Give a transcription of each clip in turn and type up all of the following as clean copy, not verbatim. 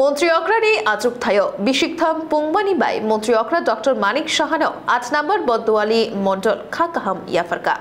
মন্ত্রী অগ্রানি আচুক থায় বিশিকথাম পুংবানি বাই মন্ত্রী অগ্রা ডক্টর মানিক সাহানো 8 নম্বর বর্দোয়ালি মন্ডল খাকাহাম ইয়াফারকা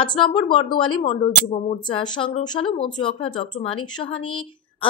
8 নম্বর বর্দোয়ালি মন্ডল যুব মোর্চা সংগ্রহশালা মন্ত্রী অগ্রা ডক্টর মানিক সাহানি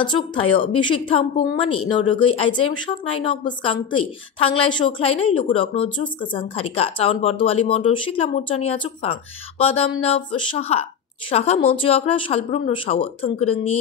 আচুক থায় বিশিকথাম পুংমানি নরগৈ আইজেম শাক নাইনক বসকাংতৈ থাংলাই শোখলাইনাই লুকুরকনো juice Kajang খারিকা town Bordowali Mondal শিকলা মোর্চানি আচুক ফাং পদমনব শাখা মন্ত্রী অগ্রা সালব্রুম নসাও থংকরংনি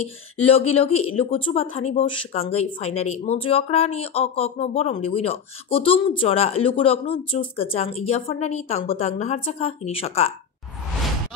লগি লগি লুকুচুবা থানিব শকাঙ্গৈ ফাইনারি মন্ত্রী অগ্রানি অককনো বরম লিউইনো কুতুং জরা লুকুরকনো জুস কাজাং ইয়াফান্নানি তাংবতাং নাহারজাখা হিনিশাকা।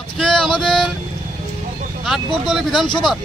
আজকে আমাদের আটবরদলি বিধানসভার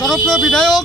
জনপ্রিয় বিধায়ক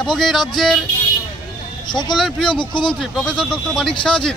এবং এই রাজ্যের সকলের প্রিয় মুখ্যমন্ত্রী প্রফেসর ডক্টর মানিক সাহাজির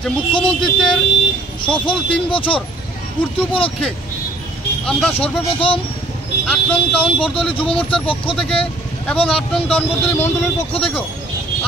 যে মুখ্যমন্ত্রীত্বের সফল 3 বছর পূর্তি উপলক্ষে আমরা সর্বপ্রথম 8 নং টাউন বরদলি যুব মোর্চার পক্ষ থেকে এবং 8 নং টাউন বরদলি মণ্ডলের পক্ষ থেকেও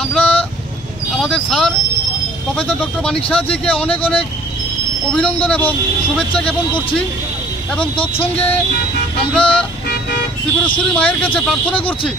আমরা আমাদের স্যার প্রফেসর ডক্টর মানিক সাহাজিকে অনেক অনেক অভিনন্দন এবং শুভেচ্ছা জ্ঞাপন করছি এবং তৎসঙ্গে আমরা ত্রিপুরেশ্বরী মায়ের কাছে প্রার্থনা করছি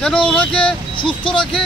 যেন ওনাকে সুস্থ রাখে,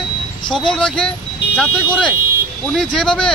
সবল রাখে, যাতে করে উনি যেভাবে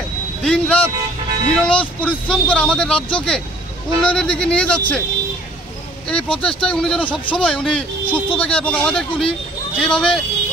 দিন রাত নিরলস পরিশ্রম করে আমাদের রাজ্যকে উন্নয়নের দিকে নিয়ে যাচ্ছে, এই প্রচেষ্টায় উনি যেন সবসময় উনি সুস্থ থাকে এবং আমাদেরকে উনি যেভাবে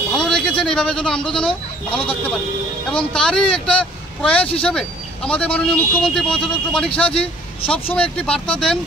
ভালো রেখেছেন এইভাবে যেন আমরা যেন ভালো থাকতে পারি। এবং তারই একটা প্রয়াস হিসাবে আমাদের মাননীয় মুখ্যমন্ত্রী প্রফেসর ডক্টর মানিক সাহাজি সবসময় একটি বার্তা দেন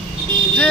যে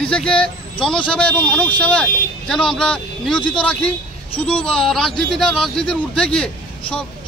নিজেকে জনসেবা এবং মানব সেবায় যেন আমরা নিয়োজিত রাখি, শুধু রাজনীতি না, রাজনীতির ঊর্ধ্বে গিয়ে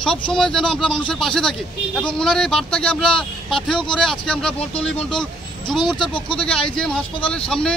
সব সময় যেন আমরা মানুষের পাশে থাকি। এবং ওনার এই বার্তাকে আমরা পাথেয় করে আজকে আমরা বরদলি মণ্ডল যুব মোর্চার পক্ষ থেকে আইজিএম হাসপাতালের সামনে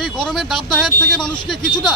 এই গরমের দাবদাহের থেকে মানুষকে কিছুটা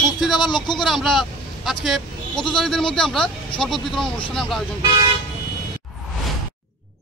স্বস্তি দেওয়ার লক্ষ্য করে আমরা আজকে পথচারীদের মধ্যে আমরা শরবত বিতরণ অনুষ্ঠানে আমরা আয়োজন করেছি।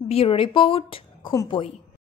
Bureau report খুমপই।